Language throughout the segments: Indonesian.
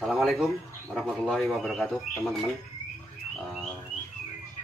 Assalamualaikum warahmatullahi wabarakatuh, teman-teman.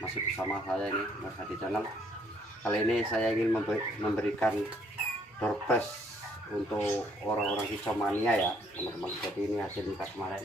Masih bersama saya ini Nurhadi channel. Kali ini saya ingin memberikan door prize untuk orang-orang kicau mania ya, teman-teman. Jadi ini hasil nikah kemarin.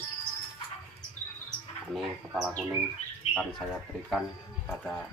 Ini kepala kuning akan saya berikan pada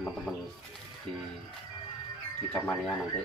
teman-teman di kicau mania nanti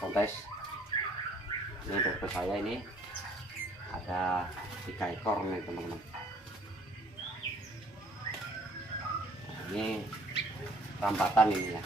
kontes. Ini door prize saya ini ada 3 ekor nih teman-teman. Nah, ini rampatan ini ya,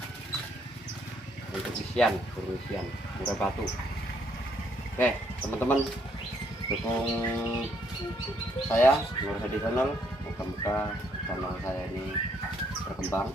untuk isian murah batu. Oke teman-teman, dukung saya Nurhadi channel, moga-moga channel saya ini berkembang.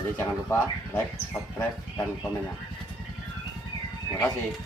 Jadi jangan lupa like, subscribe, dan komennya. Terima kasih.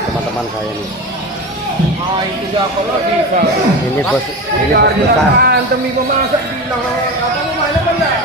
Teman-teman saya nih. Itu ya kalau bisa. Ini bos besar. Demi memasak bilang apa mainnya kan enggak?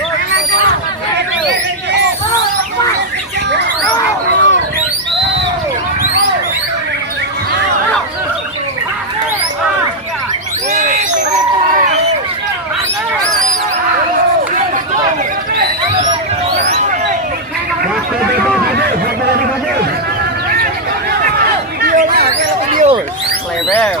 Level.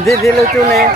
Ini lucu nih.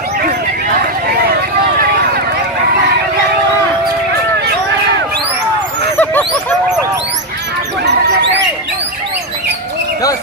Dos.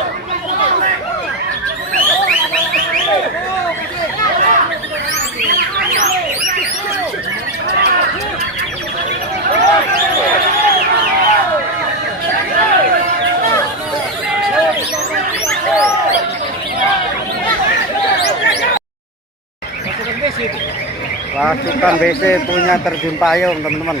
Pasukan BC punya terjun payung, teman-teman.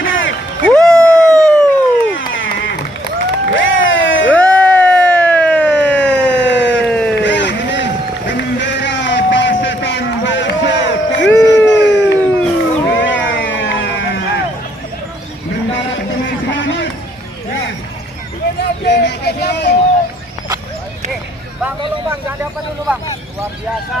Bang, tolong bang, jangan dapat dulu bang. Luar biasa,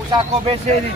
pusako BC ini.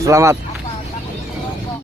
Selamat.